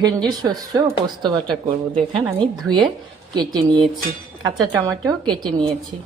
ভেন্ডি শস্য ও পোস্ত বাটা করবো। দেখেন আমি ধুয়ে কেটে নিয়েছি, কাঁচা টমেটো কেটে নিয়েছি,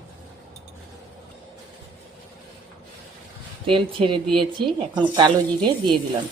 তেল ছেড়ে দিয়েছি। এখন কালো জিরে দিয়ে দিলাম।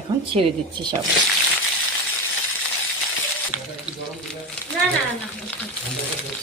এখন ছেড়ে দিচ্ছি সব।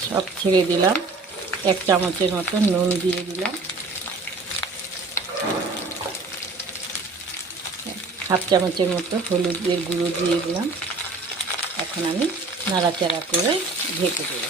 সব ছেড়ে দিলাম। 1 চামচের মতো নুন দিয়ে দিলাম, 1/2 চামচের মতো হলুদের গুঁড়ো দিয়ে দিলাম। এখন আমি নাড়াচাড়া করে ঢেকে দেব।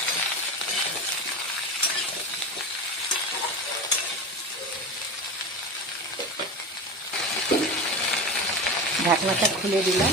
ঢাকনাটা খুলে দিলাম।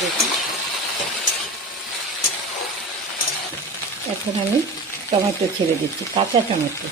দেখুন, এখন আমি টমেটো ছেড়ে দিচ্ছি, কাঁচা টমেটো।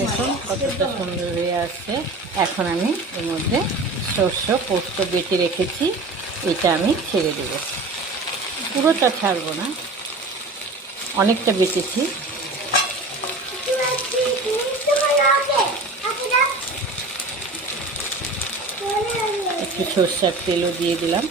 দেখুন কতটা সুন্দর হয়ে আসছে। এখন আমি এর মধ্যে শস্য পোস্ত বেটে রেখেছি, এটা আমি ছেড়ে দেব। পুরোটা ছাড়বো না, অনেকটা বেটেছি। একটু সর্ষের তেলও দিয়ে দিলাম।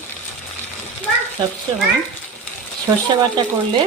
সবসময় সর্ষে বাটা করলে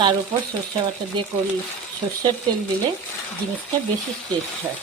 তার উপর সর্ষে বাটা দিয়ে করলে, সর্ষের তেল দিলে জিনিসটা বেশি টেস্ট হয়।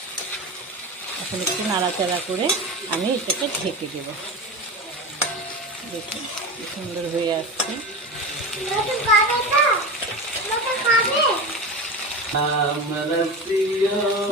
এখন একটু নাড়াচাড়া করে আমি এটাকে ঢেকে দেব। দেখুন কি সুন্দর হয়ে আসছে।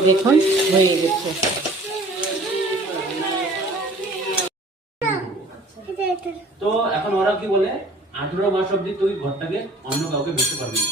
দেখুন হয়ে গেছে। তো এখন ওরা কি বলে, 18 মাস অব্দি তুই ঘরটাকে অন্য কাউকে বেচতে পারবি না।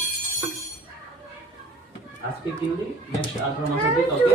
আজকে কিনলি, নেক্সট 18 মাস অব্দি তোকে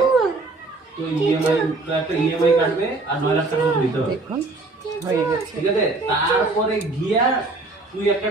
তুই একটা ইএমআই কাটবে আর 9 লাখ টাকা দিতে হবে। দেখুন হয়ে গেছে। ঠিক আছে, তারপরে গিয়া তুই একটা